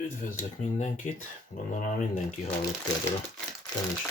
Üdvözlök mindenkit! Gondolom mindenki hallott erről a Tenus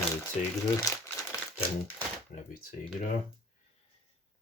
nevű cégről.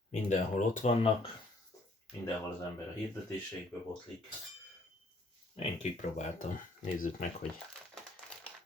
Mindenhol ott vannak, mindenhol az ember a hirdetéseikbe botlik. Én kipróbáltam. Nézzük meg, hogy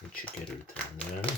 mit sikerült rendelni.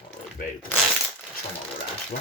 Valahogy bejutunk a csomagolásba.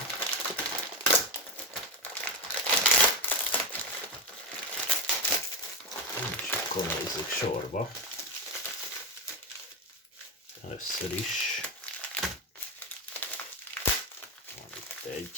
És akkor nézzük sorba. Először is van itt egy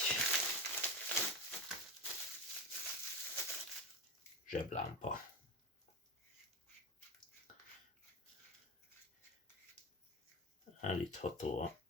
zseblámpa. Állítható a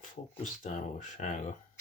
fókusztávolsága,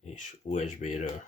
és USB-ről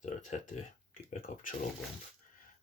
tölthető bekapcsoló gomb.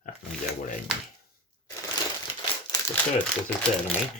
Hát nagyjából ennyi. A következő termék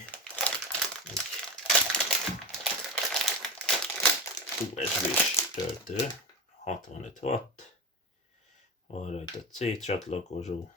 egy USB-s töltő, 65 watt, van rajta C csatlakozó,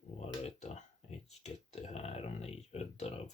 van rajta 1, 2, 3, 4, 5 darab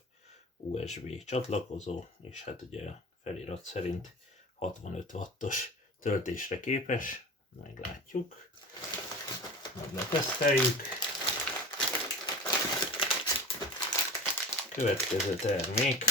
USB csatlakozó, és hát ugye a felirat szerint 65 wattos töltésre képes. Meglátjuk, leteszteljük. Következő termék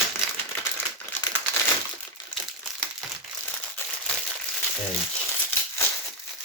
egy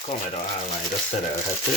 kamera állványra szerelhető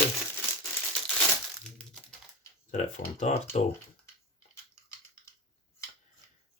telefontartó,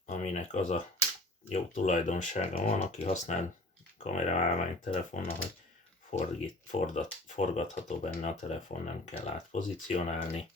aminek az a jó tulajdonsága van, aki használ kamera állvány telefonnal, hogy forgatható benne a telefon, nem kell átpozícionálni,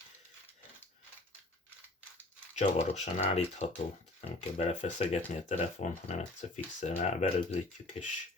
csavarosan állítható, nem kell belefeszegetni a telefon, hanem egyszer fixen berögzítjük, és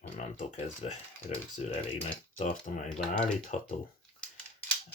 onnantól kezdve rögzül, elég nagy tartományban állítható.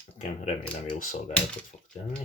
Nekem remélem jó szolgálatot fog tenni.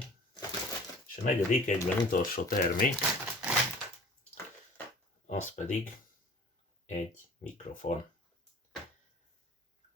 És a negyedik, egyben utolsó termék, az pedig egy mikrofon,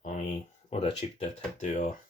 ami oda csiptethető a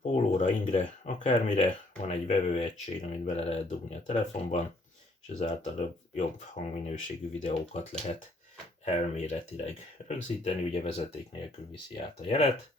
pólóra, ingre, akármire. Van egy vevőegység, amit bele lehet dugni a telefonban, és ezáltal jobb hangminőségű videókat lehet elméletileg rögzíteni, ugye vezeték nélkül viszi át a jelet.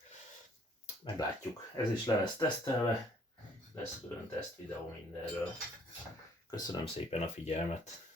Meglátjuk, ez is le lesz tesztelve, lesz külön teszt videó mindenről. Köszönöm szépen a figyelmet!